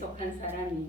속한 사람이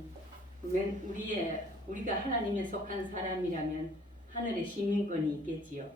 우리가 하나님에 속한 사람이라면 하늘의 시민권이 있겠지요.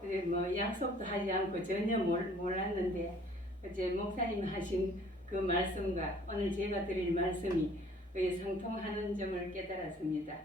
그래 뭐 약속도 하지 않고 전혀 몰랐는데 어제 목사님 하신 그 말씀과 오늘 제가 드릴 말씀이 거의 상통하는 점을 깨달았습니다.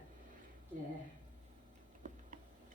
예.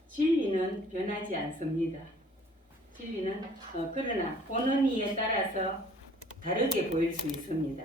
진리는 변하지 않습니다. 진리는 그러나 보는 이에 따라서 다르게 보일 수 있습니다.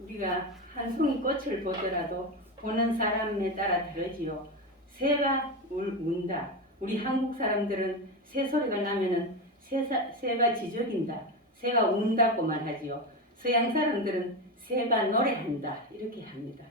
우리가 한 송이 꽃을 보더라도 보는 사람에 따라 다르지요. 새가 운다. 우리 한국 사람들은 새 소리가 나면은 새가 지저긴다. 새가 운다고 말하지요. 서양 사람들은 새가 노래한다 이렇게 합니다.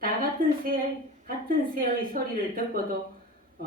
다 같은 새의 소리를 듣고도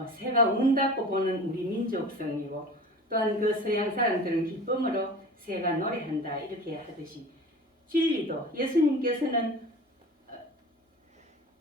새가 운다고 보는 우리 민족성이고 또한 그 서양 사람들은 기쁨으로 새가 노래한다 이렇게 하듯이 진리도 예수님께서는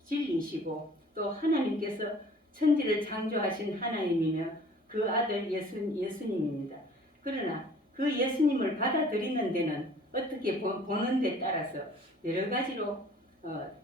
진리시고 또 하나님께서 천지를 창조하신 하나님이며 그 아들 예수님입니다. 그러나 그 예수님을 받아들이는 데는 어떻게 보는 데 따라서 여러 가지로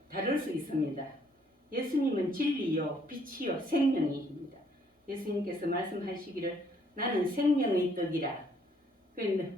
다를 수 있습니다. 예수님은 진리요 빛이요 생명이십니다. 예수님께서 말씀하시기를 나는 생명의 떡이라.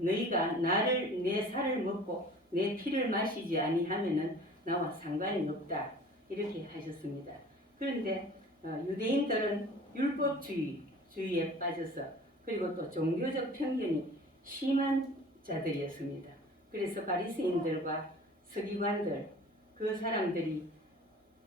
너희가 내 살을 먹고 내 피를 마시지 아니하면은 나와 상관이 없다 이렇게 하셨습니다. 그런데 유대인들은 율법주의에 빠져서 그리고 또 종교적 편견이 심한 자들이었습니다. 그래서 바리새인들과 서기관들 그 사람들이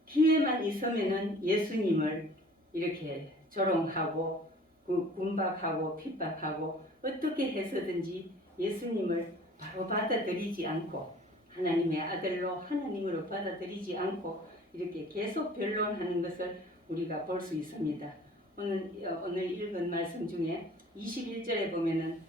기회만 있으면은 예수님을 이렇게 조롱하고 군박하고 핍박하고 어떻게 해서든지 예수님을 바로 받아들이지 않고 하나님의 아들로 하나님으로 받아들이지 않고 이렇게 계속 변론하는 것을 우리가 볼 수 있습니다. 오늘 읽은 말씀 중에 21절에 보면은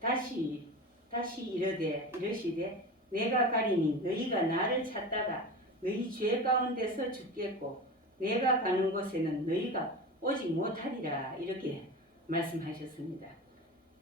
다시 이르시되 내가 가리니 너희가 나를 찾다가 너희 죄 가운데서 죽겠고 내가 가는 곳에는 너희가 오지 못하리라 이렇게 말씀하셨습니다.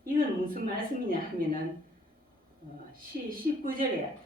이건 무슨 말씀이냐 하면은 19절에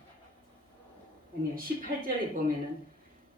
아니요 18절에 보면은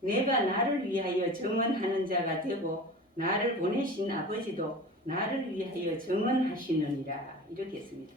내가 나를 위하여 정언하는 자가 되고 나를 보내신 아버지도 나를 위하여 정언하시느니라 이렇게 했습니다.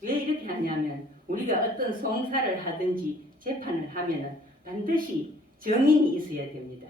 왜 이렇게 하냐면 우리가 어떤 송사를 하든지 재판을 하면은 반드시 정인이 있어야 됩니다.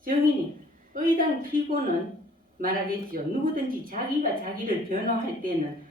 정인이 의당 피고는 말하겠죠. 누구든지 자기가 자기를 변호할 때는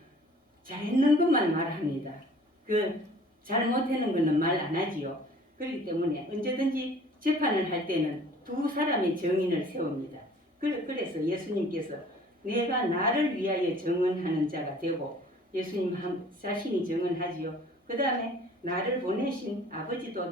잘했는 것만 말합니다. 그 잘못하는 것은 말 안 하지요. 그렇기 때문에 언제든지 재판을 할 때는 두 사람의 정인을 세웁니다. 그래서 예수님께서 내가 나를 위하여 정언하는 자가 되고 예수님 자신이 정언하지요. 그 다음에 나를 보내신 아버지도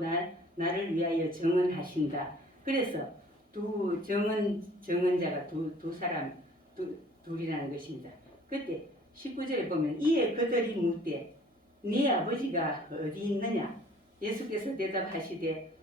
나를 위하여 정언하신다. 그래서 두 정언자가 두 사람 둘이라는 것입니다. 그때 19절에 보면 이에 그들이 묻되 네 아버지가 어디 있느냐? 예수께서 대답하시되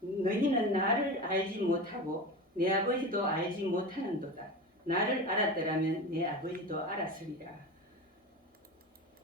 너희는 나를 알지 못하고 내 아버지도 알지 못하는도다. 나를 알았더라면 내 아버지도 알았으리라.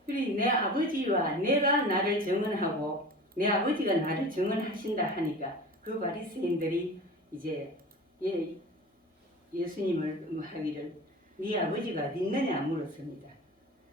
그리고 내 아버지와 내가 나를 정언하고 내 아버지가 나를 정언하신다 하니까 그 바리새인들이 이제 예수님을 하기를 네 아버지가 어디 있느냐 물었습니다.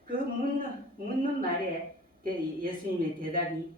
그 묻는 말에 예수님의 대답이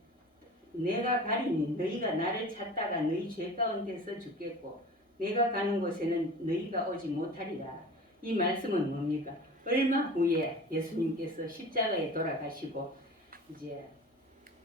내가 가리니 너희가 나를 찾다가 너희 죄 가운데서 죽겠고 내가 가는 곳에는 너희가 오지 못하리라. 이 말씀은 뭡니까? 얼마 후에 예수님께서 십자가에 돌아가시고 이제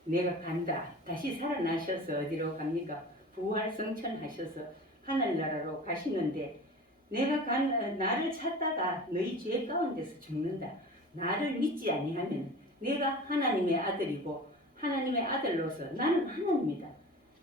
내가 간다. 다시 살아나셔서 어디로 갑니까? 부활성천하셔서 하늘나라로 가시는데 나를 찾다가 너희 죄 가운데서 죽는다. 나를 믿지 아니하면 내가 하나님의 아들이고 하나님의 아들로서 나는 하나님이다.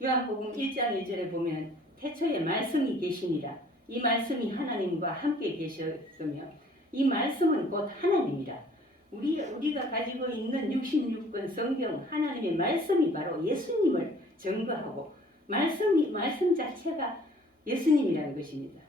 요한복음 1장 1절에 보면 태초에 말씀이 계시니라. 이 말씀이 하나님과 함께 계셨으며 이 말씀은 곧 하나님이라. 우리가 가지고 있는 66권 성경 하나님의 말씀이 바로 예수님을 증거하고 말씀 자체가 예수님이라는 것입니다.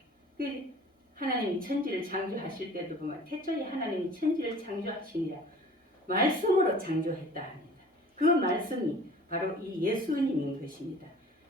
하나님이 천지를 창조하실 때도 보면 태초에 하나님이 천지를 창조하시니라 말씀으로 창조했다 합니다. 그 말씀이 바로 이 예수님인 것입니다.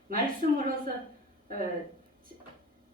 말씀으로서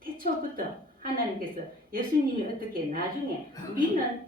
태초부터 하나님께서 예수님이 어떻게 나중에 우리는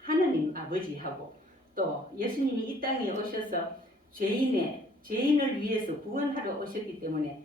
하나님 아버지하고 또 예수님이 이 땅에 오셔서 죄인을 위해서 구원하러 오셨기 때문에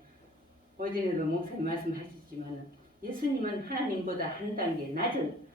어제도 목사님 말씀하셨지만 예수님은 하나님보다 한 단계 낮은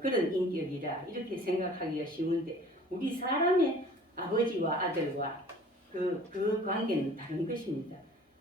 그런 인격이라 이렇게 생각하기가 쉬운데 우리 사람의 아버지와 아들과 그 관계는 다른 것입니다.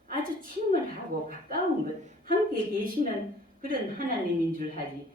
아주 친밀하고 가까운 것, 함께 계시는 그런 하나님인 줄 하지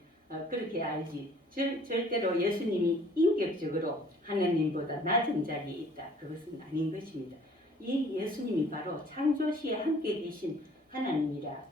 그렇게 알지 절대로 예수님이 인격적으로 하나님보다 낮은 자리에 있다. 그것은 아닌 것입니다. 이 예수님이 바로 창조시에 함께 계신 하나님이라.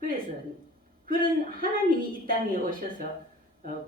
그래서 그런 하나님이 이 땅에 오셔서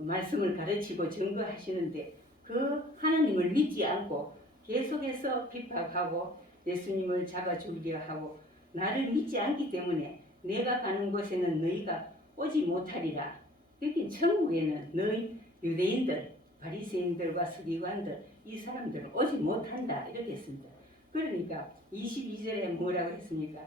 말씀을 가르치고 증거하시는데 그 하나님을 믿지 않고 계속해서 핍박하고 예수님을 잡아주려 하고 나를 믿지 않기 때문에 내가 가는 곳에는 너희가 오지 못하리라. 여기 천국에는 너희 유대인들, 바리새인들과 서기관들 이 사람들은 오지 못한다 이렇게 했습니다. 그러니까 22절에 뭐라고 했습니까?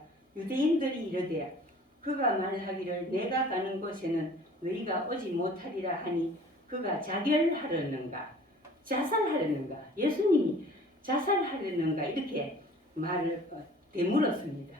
유대인들이 이르되 그가 말하기를 내가 가는 곳에는 너희가 오지 못하리라 하니 그가 자결하려는가 자살하려는가 예수님이 자살하려는가 이렇게 말을 되물었습니다.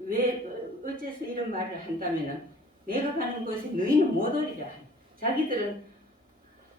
왜 어째서 이런 말을 한다면은 내가 가는 곳에 너희는 못 오리라. 자기들은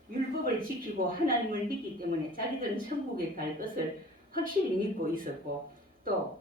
율법을 지키고 하나님을 믿기 때문에 자기들은 천국에 갈 것을 확실히 믿고 있었고 또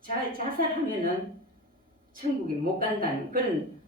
자살하면은 천국에 못 간다는 그런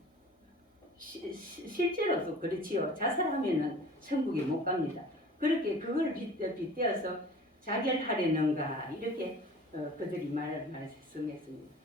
실제로도 그렇지요. 자살하면은 천국에 못 갑니다. 그렇게 그걸 빗대어서 자결하려는가 이렇게 그들이 말씀했습니다.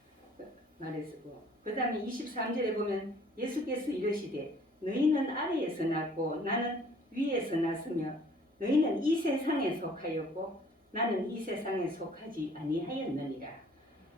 말했고 그 다음에 23절에 보면 예수께서 이르시되 너희는 아래에서 났고 나는 위에서 났으며 너희는 이 세상에 속하였고 나는 이 세상에 속하지 아니하였느니라.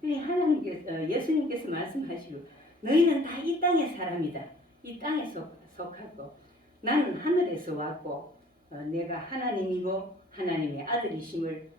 예수님께서 말씀하시고 너희는 다 이 땅의 사람이다. 이 땅에 속하고 나는 하늘에서 왔고 내가 하나님이고 하나님의 아들이심을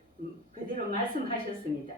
그대로 말씀하셨습니다.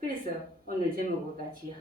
그래서 오늘 제목과 같이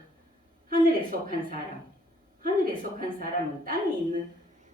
하늘에 속한 사람, 하늘에 속한 사람은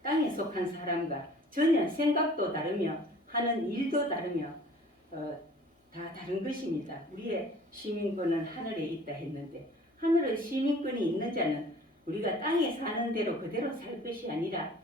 땅에 속한 사람과 전혀 생각도 다르며 하는 일도 다르며 다 다른 것입니다. 우리의 시민권은 하늘에 있다 했는데 하늘에 시민권이 있는 자는 우리가 땅에 사는 대로 그대로 살 것이 아니라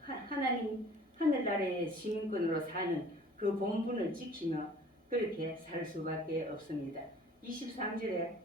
하나님 하늘나라의 시민권으로 사는 그 본분을 지키며 그렇게 살 수밖에 없습니다. 24절에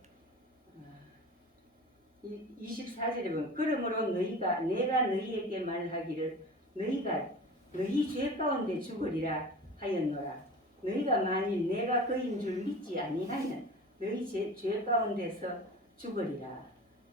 보면 그러므로 내가 너희에게 말하기를 너희가 너희 죄 가운데 죽으리라 하였노라. 너희가 만일 내가 그인 줄 믿지 아니하면 너희 죄 가운데서 죽으리라.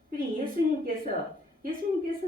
그러니 예수님께서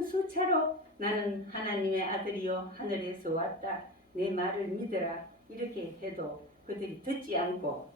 수차로 나는 하나님의 아들이요 하늘에서 왔다 내 말을 믿어라 이렇게 해도 그들이 듣지 않고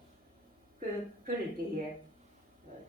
그럴 때에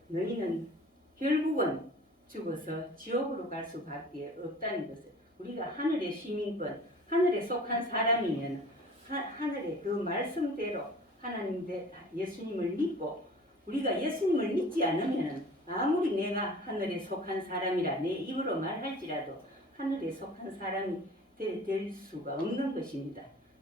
너희는 결국은 죽어서 지옥으로 갈 수밖에 없다는 것을 우리가 하늘의 시민권 하늘에 속한 사람이면 하늘의 그 말씀대로 하나님 예수님을 믿고 우리가 예수님을 믿지 않으면 아무리 내가 하늘에 속한 사람이라 내 입으로 말할지라도 하늘에 속한 사람이 될 수가 없는 것입니다.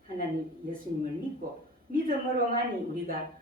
하나님 예수님을 믿고 믿음으로만이 우리가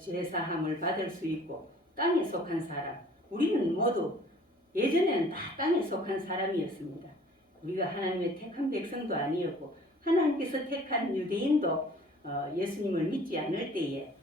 죄사함을 받을 수 있고 땅에 속한 사람 우리는 모두 예전에는 다 땅에 속한 사람이었습니다. 우리가 하나님의 택한 백성도 아니었고 하나님께서 택한 유대인도 예수님을 믿지 않을 때에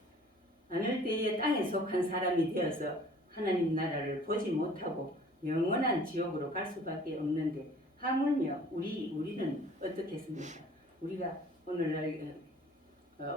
땅에 속한 사람이 되어서 하나님 나라를 보지 못하고 영원한 지옥으로 갈 수밖에 없는데 하물며 우리는 어떻겠습니까? 우리가 오늘날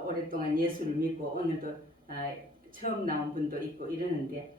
오랫동안 예수를 믿고 오늘도 처음 나온 분도 있고 이러는데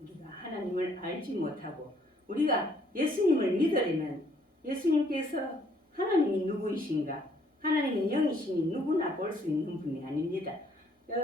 우리가 하나님을 알지 못하고 우리가 예수님을 믿으려면 예수님께서 하나님이 누구이신가? 하나님은 영이시니 누구나 볼 수 있는 분이 아닙니다.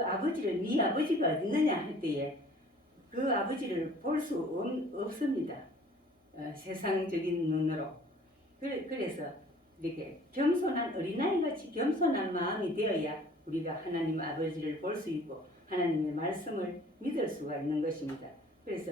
아버지를 네 아버지가 어디 있느냐 할 때에 그 아버지를 볼 수 없습니다. 세상적인 눈으로. 그래서 이렇게 겸손한 어린아이같이 겸손한 마음이 되어야 우리가 하나님 아버지를 볼 수 있고 하나님의 말씀을 믿을 수가 있는 것입니다. 그래서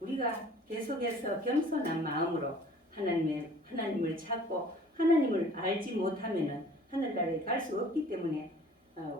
우리가 계속해서 겸손한 마음으로 하나님을 찾고 하나님을 알지 못하면은 하늘나라에 갈 수 없기 때문에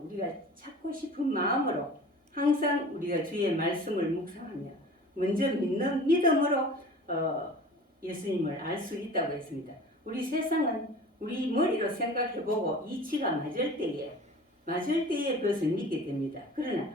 우리가 찾고 싶은 마음으로 항상 우리가 주의 말씀을 묵상하며 먼저 믿는 믿음으로 예수님을 알 수 있다고 했습니다. 우리 세상은 우리 머리로 생각해보고 이치가 맞을 때에 그것을 믿게 됩니다. 그러나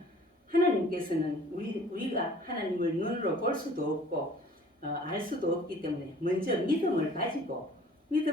하나님께서는 우리가 하나님을 눈으로 볼 수도 없고 알 수도 없기 때문에 먼저 믿음을 가지고 이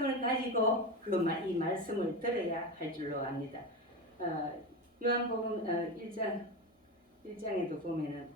말씀을 들어야 할 줄로 압니다. 요한복음 1장에도 보면은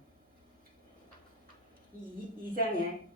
2장에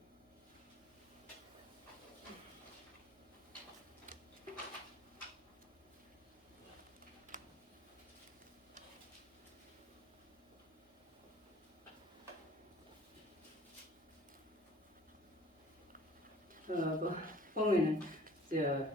보면은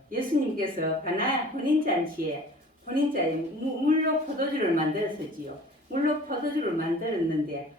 예수님께서 가나 혼인잔치에 물로 포도주를 만들었지요. 물로 포도주를 만들었는데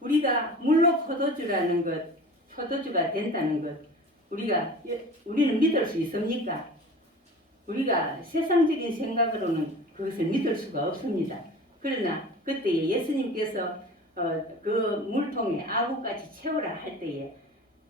우리가 물로 포도주가 된다는 것 우리는 믿을 수 있습니까? 우리가 세상적인 생각으로는 그것을 믿을 수가 없습니다. 그러나 그때에 예수님께서 그 물통에 아구까지 채우라 할 때에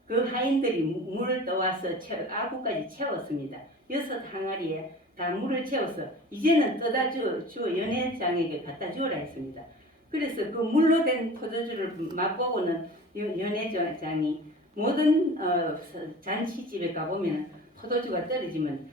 그 하인들이 물을 떠와서 아구까지 채웠습니다. 6 항아리에 다 물을 채워서 이제는 떠다 주어 연회장에게 갖다 주어라 했습니다. 그래서 그 물로 된 포도주를 맛보고는 연회장이 모든 잔치집에 가보면 포도주가 떨어지면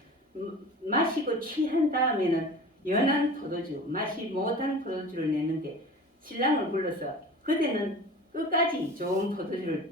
마시고 취한 다음에는 연한 포도주, 맛이 못한 포도주를 내는데 신랑을 불러서 그대는 끝까지 좋은 포도주를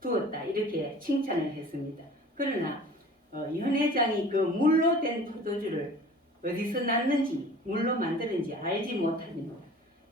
두었다 이렇게 칭찬을 했습니다. 그러나 연회장이 그 물로 된 포도주를 어디서 났는지 물로 만드는지 알지 못하니라.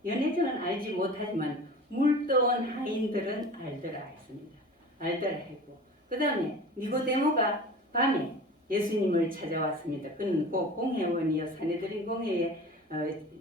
연회장은 알지 못하지만 물 떠온 하인들은 알더라 했습니다. 알더라 했고 그 다음에 니고데모가 밤에 예수님을 찾아왔습니다. 그는 꼭 공회원이요 사내들인 공회의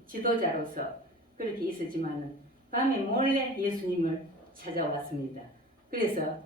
지도자로서 그렇게 있었지만은 밤에 몰래 예수님을 찾아왔습니다. 그래서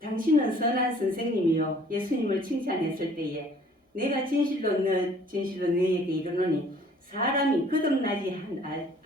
당신은 선한 선생님이요 예수님을 칭찬했을 때에 내가 진실로 너희에게 이르노니 사람이 거듭나지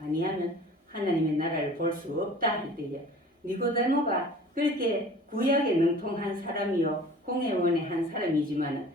아니하면 하나님의 나라를 볼 수 없다 할 때에 니고데모가 그렇게 구약에 능통한 사람이요 공회원의 한 사람이지만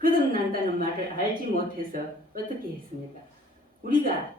거듭난다는 말을 알지 못해서 어떻게 했습니까? 우리가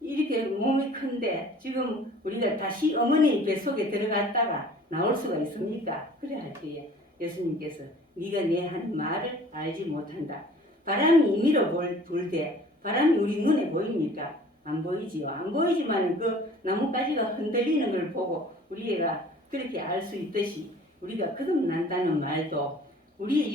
이렇게 몸이 큰데 지금 우리가 다시 어머니 뱃속에 들어갔다가 나올 수가 있습니까? 그래 할 때에 예수님께서 네가 내 하는 말을 알지 못한다. 바람이 임의로 불되 바람이 우리 눈에 보입니까? 안 보이지요. 안 보이지만 그 나뭇가지가 흔들리는 걸 보고 우리가 그렇게 알 수 있듯이 우리가 거듭난다는 말도 우리의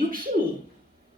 육신이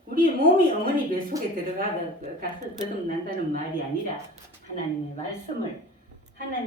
우리의 몸이 어머니 뱃속에 들어가서 거듭난다는 말이 아니라 하나님의 말씀을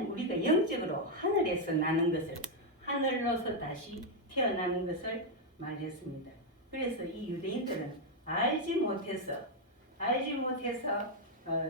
우리가 영적으로 하늘에서 나는 것을 하늘로서 다시 태어나는 것을 말했습니다. 그래서 이 유대인들은 알지 못해서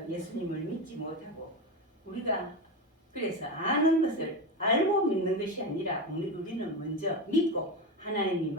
예수님을 믿지 못하고 우리가 그래서 아는 것을 알고 믿는 것이 아니라 우리는 먼저 믿고 하나님이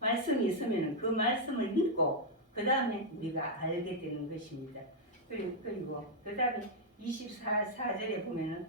말씀이 있으면 그 말씀을 믿고 그 다음에 우리가 알게 되는 것입니다. 그리고 그 다음에 24절에 보면은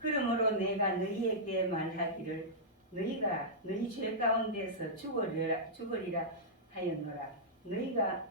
그러므로 내가 너희에게 말하기를 너희가 너희 죄 가운데서 죽으리라 하였노라. 너희가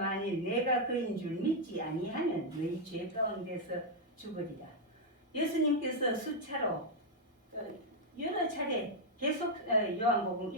만일 내가 그인 줄 믿지 아니하면 너희 죄 가운데서 죽으리라. 예수님께서 수차로 여러 차례 계속 요한복음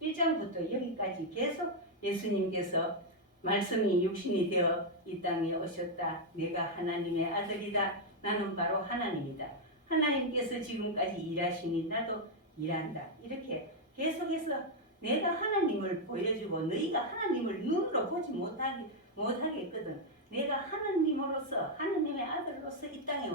1장부터 여기까지 계속 예수님께서 말씀이 육신이 되어 이 땅에 오셨다. 내가 하나님의 아들이다. 나는 바로 하나님이다. 하나님께서 지금까지 일하시니 나도 일한다. 이렇게 계속해서 내가 하나님을 보여주고 너희가 하나님을 눈으로 보지 못하겠거든. 내가 하나님으로서 하나님의 아들로서 이 땅에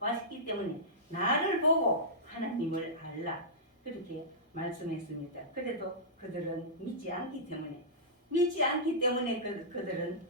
왔기 때문에 나를 보고 하나님을 알라. 그렇게 말씀했습니다. 그래도 그들은 믿지 않기 때문에 믿지 않기 때문에 그들은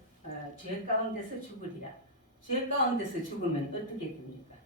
죄 가운데서 죽으리라. 죄 가운데서 죽으면 어떻게 됩니까?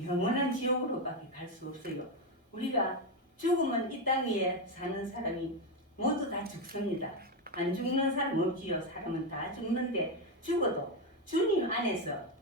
영원한 지옥으로밖에 갈 수 없어요. 우리가 죽으면 이 땅 위에 사는 사람이 모두 다 죽습니다. 안 죽는 사람 없지요. 사람은 다 죽는데 죽어도 주님 안에서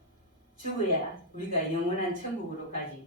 죽어야 우리가 영원한 천국으로 가지.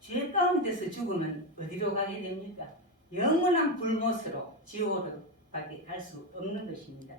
죄 가운데서 죽으면 어디로 가게 됩니까? 영원한 불못으로 지옥으로 밖에 갈 수 없는 것입니다.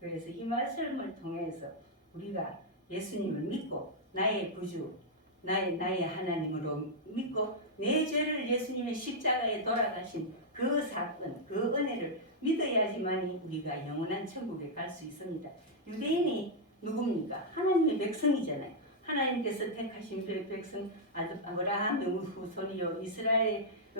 그래서 이 말씀을 통해서 우리가 예수님을 믿고 나의 구주, 나의 하나님으로 믿고 내 죄를 예수님의 십자가에 돌아가신 그 사건, 그 은혜를 믿어야지만 우리가 영원한 천국에 갈 수 있습니다. 유대인이 누굽니까? 하나님의 백성이잖아요. 하나님께서 택하신 백성, 아브라함의 후손이요, 이스라엘의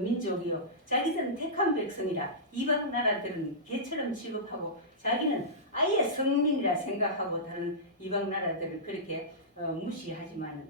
민족이요, 자기들은 택한 백성이라 이방 나라들은 개처럼 취급하고 자기는 아예 성민이라 생각하고 다른 이방 나라들을 그렇게 무시하지만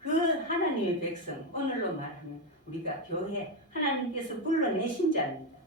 그 하나님의 백성, 오늘로 말하면 우리가 교회, 하나님께서 불러내신 자입니다.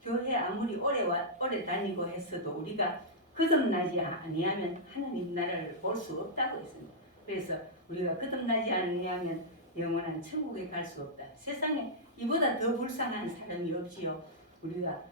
교회 아무리 오래 다니고 했어도 우리가 거듭나지 아니하면 하나님 나라를 볼 수 없다고 했습니다. 그래서 우리가 거듭나지 아니하면 영원한 천국에 갈 수 없다. 세상에 이보다 더 불쌍한 사람이 없지요. 우리가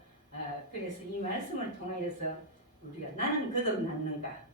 그래서 이 말씀을 통하여서 우리가 나는 거듭났는가?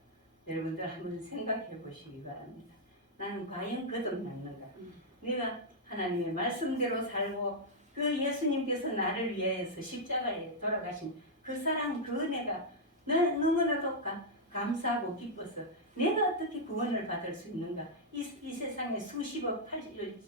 여러분들 한번 생각해 보시기 바랍니다. 나는 과연 거듭났는가? 내가 하나님의 말씀대로 살고 그 예수님께서 나를 위해서 십자가에 돌아가신 그 사랑, 그 은혜가 너무나도 감사하고 기뻐서 내가 어떻게 구원을 받을 수 있는가? 이 세상에 수십억,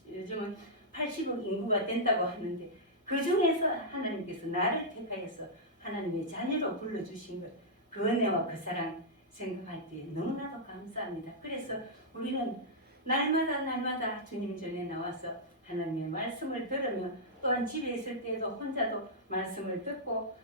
요즘은 80억 인구가 된다고 하는데 그 중에서 하나님께서 나를 택하여서 하나님의 자녀로 불러주신 것, 그 은혜와 그 사랑 생각할 때 너무나도 감사합니다. 그래서 우리는 날마다 주님 전에 나와서 하나님의 말씀을 들으며 또한 집에 있을 때에도 혼자도 말씀을 듣고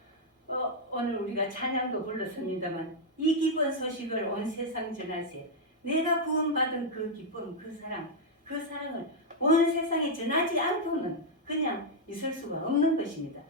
오늘 우리가 찬양도 불렀습니다만 이 기쁜 소식을 온 세상 전하세. 내가 구원받은 그 기쁨, 그 사랑을 온 세상에 전하지 않고는 그냥 있을 수가 없는 것입니다.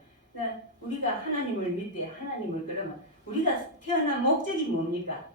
우리가 하나님을 믿되 하나님을 그러면 우리가 태어난 목적이 뭡니까?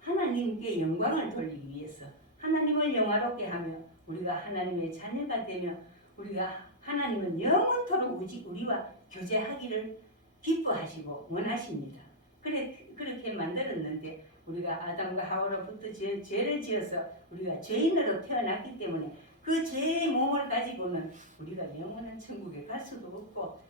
하나님께 영광을 돌리기 위해서 하나님을 영화롭게 하며 우리가 하나님의 자녀가 되며 우리가 하나님은 영원토록 우리와 교제하기를 기뻐하시고 원하십니다. 그렇게 만들었는데 우리가 아담과 하와로부터 죄를 지어서 우리가 죄인으로 태어났기 때문에 그 죄의 몸을 가지고는 우리가 영원한 천국에 갈 수도 없고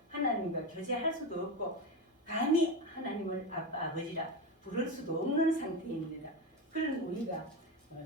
하나님과 교제할 수도 없고 감히 하나님을 아버지라 부를 수도 없는 상태입니다. 그런 우리가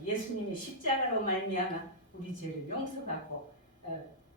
예수님의 십자가로 말미암아 우리 죄를 용서받고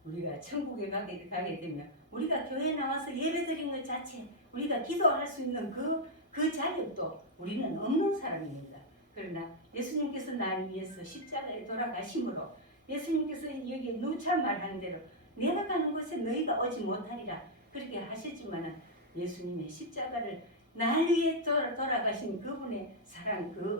우리가 천국에 가게 되면 우리가 교회에 나와서 예배드린 것 자체 우리가 기도할 수 있는 그 자격도 우리는 없는 사람입니다. 그러나 예수님께서 나를 위해서 십자가에 돌아가심으로 예수님께서 여기 누차 말한 대로 내가 가는 곳에 너희가 오지 못하리라 그렇게 하셨지만 예수님의 십자가를 날 위해 돌아가신 그분의 사랑, 그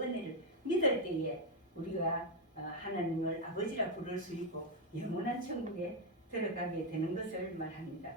은혜를 믿을 때에 우리가 하나님을 아버지라 부를 수 있고 영원한 천국에 들어가게 되는 것을 말합니다.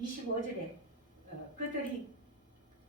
25절에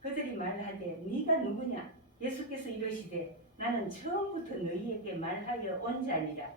그들이 말하되 네가 누구냐? 예수께서 이르시되 나는 처음부터 너희에게 말하여 온 자니라.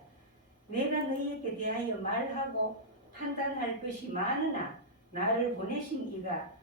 내가 너희에게 대하여 말하고 판단할 것이 많으나 나를 보내신 이가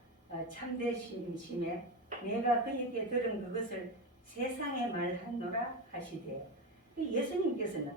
참되심에 내가 그에게 들은 그것을 세상에 말하노라 하시되 예수님께서는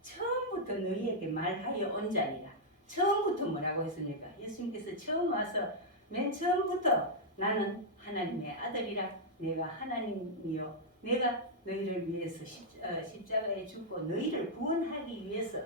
처음부터 너희에게 말하여 온 자니라. 처음부터 뭐라고 했습니까? 예수님께서 처음 와서 맨 처음부터 나는 하나님의 아들이라 내가 하나님이요 내가 너희를 위해서 십자가에 죽고 너희를 구원하기 위해서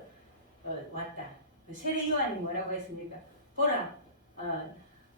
왔다. 세례 요한이 뭐라고 했습니까? 보라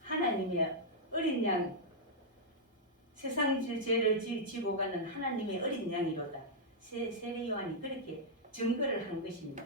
하나님의 어린 양 세상 죄를 지고 가는 하나님의 어린 양이로다. 세례 요한이 그렇게 증거를 한 것입니다.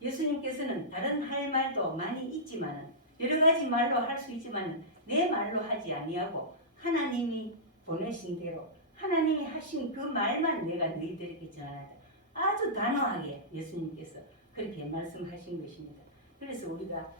예수님께서는 다른 할 말도 많이 있지만 여러 가지 말로 할 수 있지만 내 말로 하지 아니하고 하나님이 보내신 대로 하나님이 하신 그 말만 내가 너희들에게 전하다. 아주 단호하게 예수님께서 그렇게 말씀하신 것입니다. 그래서 우리가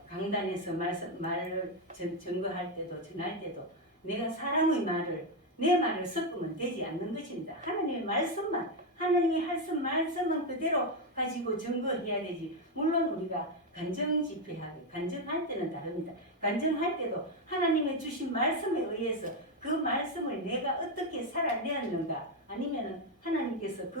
강단에서 말을 증거할 때도 전할 때도 내가 사람의 말을 내 말을 섞으면 되지 않는 것입니다. 하나님의 말씀만 하나님이 말씀은 그대로 가지고 증거해야 되지. 물론 우리가 간증 집회하고 간증할 때는 다릅니다. 간증할 때도 하나님의 주신 말씀에 의해서 그 말씀을 내가 어떻게 살아내었는가 아니면 하나님께서 그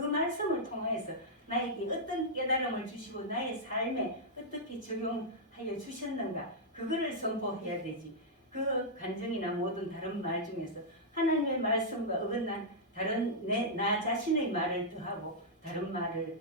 말씀을 통하여서 나에게 어떤 깨달음을 주시고 나의 삶에 어떻게 적용하여 주셨는가 그거를 선포해야 되지. 그 간증이나 모든 다른 말 중에서 하나님의 말씀과 어긋난 다른 나 자신의 말을 더하고 다른 말을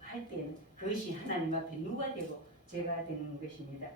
할 때는 그것이 하나님 앞에 누가 되고 죄가 되는 것입니다.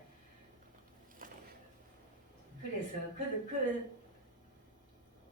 그래서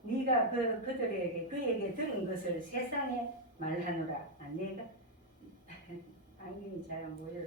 네가 그에게 들은 것을 세상에 말하노라. 내가 안경이 잘 안 보여.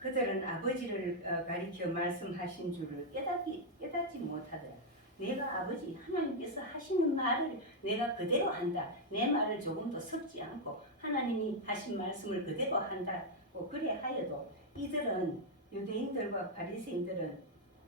그들은 아버지를 가리켜 말씀하신 줄을 깨닫지 못하더라. 내가 아버지 하나님께서 하시는 말을 내가 그대로 한다. 내 말을 조금도 섞지 않고 하나님이 하신 말씀을 그대로 한다. 그래 하여도 이들은 유대인들과 바리새인들은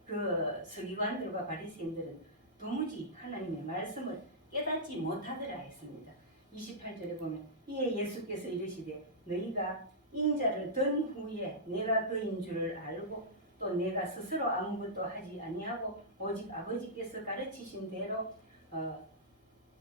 그 서기관들과 바리새인들은 도무지 하나님의 말씀을 깨닫지 못하더라 했습니다. 28절에 보면 이에 예수께서 이르시되 너희가 인자를 든 후에 내가 그인 줄을 알고 또 내가 스스로 아무것도 하지 아니하고 오직 아버지께서 가르치신 대로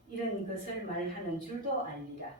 이런 것을 말하는 줄도 알리라.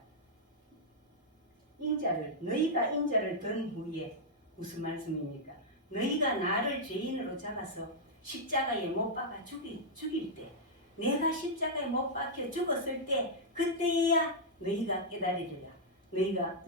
너희가 인자를 든 후에 무슨 말씀입니까? 너희가 나를 죄인으로 잡아서 십자가에 못 박아 죽일 때 내가 십자가에 못 박혀 죽었을 때 그때야 너희가 깨달으리라. 내가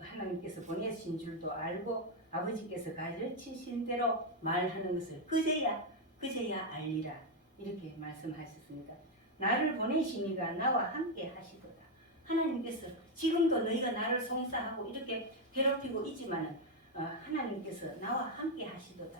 하나님께서 보내신 줄도 알고 아버지께서 가르치신 대로 말하는 것을 그제야 알리라. 이렇게 말씀하셨습니다. 나를 보내신 이가 나와 함께 하시도다. 하나님께서 지금도 너희가 나를 송사하고 이렇게 괴롭히고 있지만은 하나님께서 나와 함께 하시도다.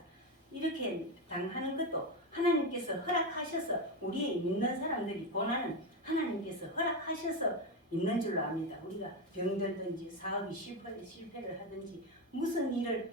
이렇게 당하는 것도 하나님께서 허락하셔서 우리 믿는 사람들이 고난은 하나님께서 허락하셔서 있는 줄로 압니다. 우리가 병들든지 사업이 실패를 하든지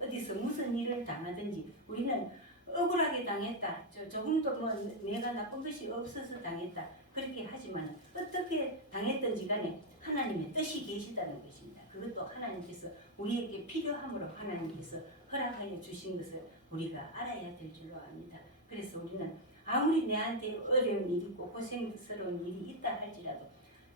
어디서 무슨 일을 당하든지 우리는 억울하게 당했다. 조금도 내가 나쁜 것이 없어서 당했다. 그렇게 하지만 어떻게 당했든지 간에 하나님의 뜻이 계시다는 것입니다. 그것도 하나님께서 우리에게 필요함으로 하나님께서 허락하여 주신 것을 우리가 알아야 될 줄로 압니다. 그래서 우리는 아무리 내한테 어려운 일이 있고 고생스러운 일이 있다 할지라도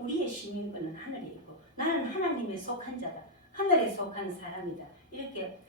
우리의 시민권은 하늘에 있고 나는 하나님에 속한 자다. 하늘에 속한 사람이다. 이렇게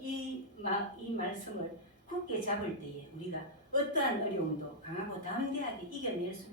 이 말씀을 굳게 잡을 때에 우리가 어떠한 어려움도 강하고 담대하게 이겨낼 수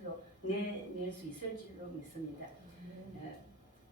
있을 줄로 믿습니다.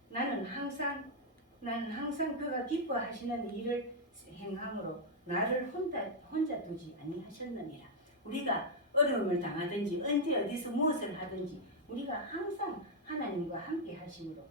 나는 항상 그가 기뻐하시는 일을 행함으로 나를 혼자 두지 아니하셨느니라. 우리가 어려움을 당하든지 언제 어디서 무엇을 하든지 우리가 항상 하나님과 함께 하심으로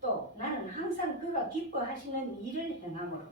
또 나는 항상 그가 기뻐하시는 일을 행함으로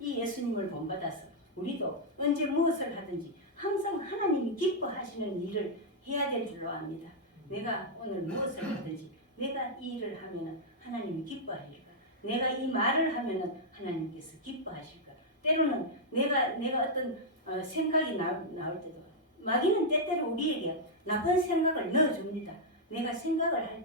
이 예수님을 본받아서 우리도 언제 무엇을 하든지 항상 하나님이 기뻐하시는 일을 해야 될 줄로 압니다. 내가 오늘 무엇을 하든지 내가 이 일을 하면은 하나님이 기뻐하실까? 내가 이 말을 하면은 하나님께서 기뻐하실까? 때로는 내가 어떤 생각이 나올 때도 마귀는 때때로 우리에게 나쁜 생각을 넣어줍니다. 내가 생각을 할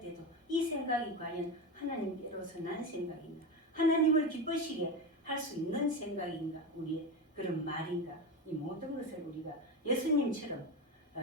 때도 이 생각이 과연 하나님께로서 난 생각인가? 하나님을 기쁘시게 할 수 있는 생각인가? 우리의 그런 말인가? 이 모든 것을 우리가 예수님처럼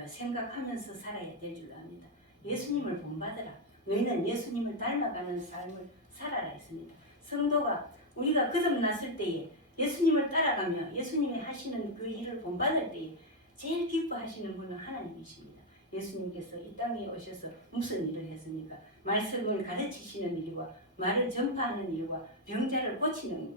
생각하면서 살아야 될 줄 압니다. 예수님을 본받으라. 너희는 예수님을 닮아가는 삶을 살아라 했습니다. 성도가 우리가 거듭났을 때에 예수님을 따라가며 예수님이 하시는 그 일을 본받을 때에 제일 기뻐하시는 분은 하나님이십니다. 예수님께서 이 땅에 오셔서 무슨 일을 했습니까? 말씀을 가르치시는 일과 말을 전파하는 일과 병자를 고치는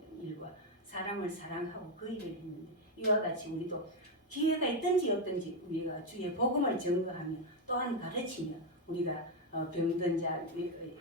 일과 사람을 사랑하고 그 일을 했는데 이와 같이 우리도 기회가 있든지 없든지 우리가 주의 복음을 증거하며 또한 가르치며 우리가 병든 자,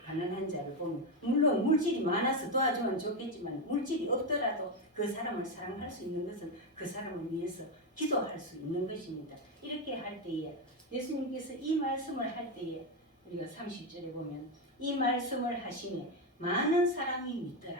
가난한 자를 보면 물론 물질이 많아서 도와주면 좋겠지만 물질이 없더라도 그 사람을 사랑할 수 있는 것은 그 사람을 위해서 기도할 수 있는 것입니다. 이렇게 할 때에 예수님께서 이 말씀을 할 때에 우리가 30절에 보면 이 말씀을 하시매 많은 사람이 믿더라.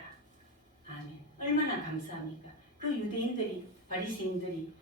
아멘. 얼마나 감사합니까? 그 유대인들이 바리새인들이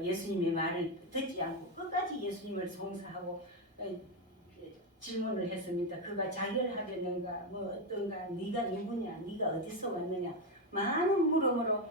예수님의 말을 듣지 않고 끝까지 예수님을 송사하고 질문을 했습니다. 그가 자결하려는가 뭐 어떤가 네가 누구냐 네가 어디서 왔느냐 많은 물음으로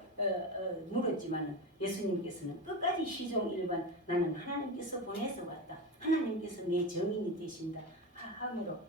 물었지만 예수님께서는 끝까지 시종일관 나는 하나님께서 보내서 왔다. 하나님께서 내 증인이 되신다 함으로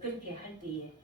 그렇게 할 때에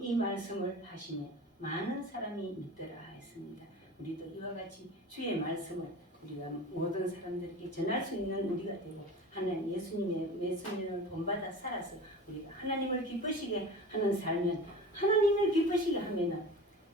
이 말씀을 하시면 많은 사람이 믿더라 했습니다. 우리도 이와 같이 주의 말씀을 우리가 모든 사람들에게 전할 수 있는 우리가 되고 하나님 예수님의 메시지를 본받아 살아서 우리가 하나님을 기쁘시게 하는 삶은 하나님을 기쁘시게 하면은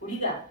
우리가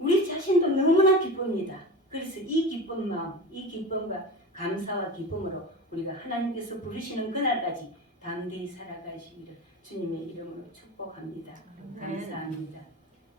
우리 자신도 너무나 기쁩니다. 그래서 이 기쁜 마음, 이 기쁨과 감사와 기쁨으로 우리가 하나님께서 부르시는 그날까지 담대히 살아가시기를 주님의 이름으로 축복합니다. 감사합니다.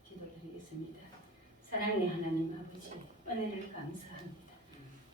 기도드리겠습니다. 사랑의 하나님 아버지 은혜를 감사합니다.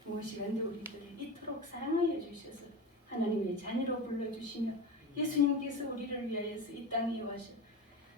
무엇이간도 우리들을 이토록 사랑하여 주셔서 하나님의 자녀로 불러주시며 예수님께서 우리를 위하여서 이 땅에 와서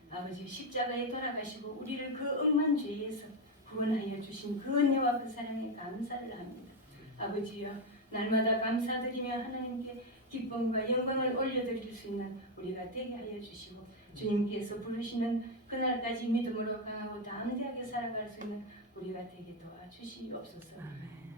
아버지 십자가에 돌아가시고 우리를 그 억만 죄에서 구원하여 주신 그 은혜와 그 사랑에 감사를 합니다. 아버지여 날마다 감사드리며 하나님께 기쁨과 영광을 올려드릴 수 있는 우리가 되게 하여 주시고 주님께서 부르시는 그날까지 믿음으로 강하고 담대하게 살아갈 수 있는 우리가 되게 도와주시옵소서.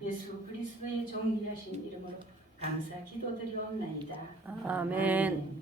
예수 그리스도의 존귀하신 이름으로 감사 기도드리옵나이다. 아멘.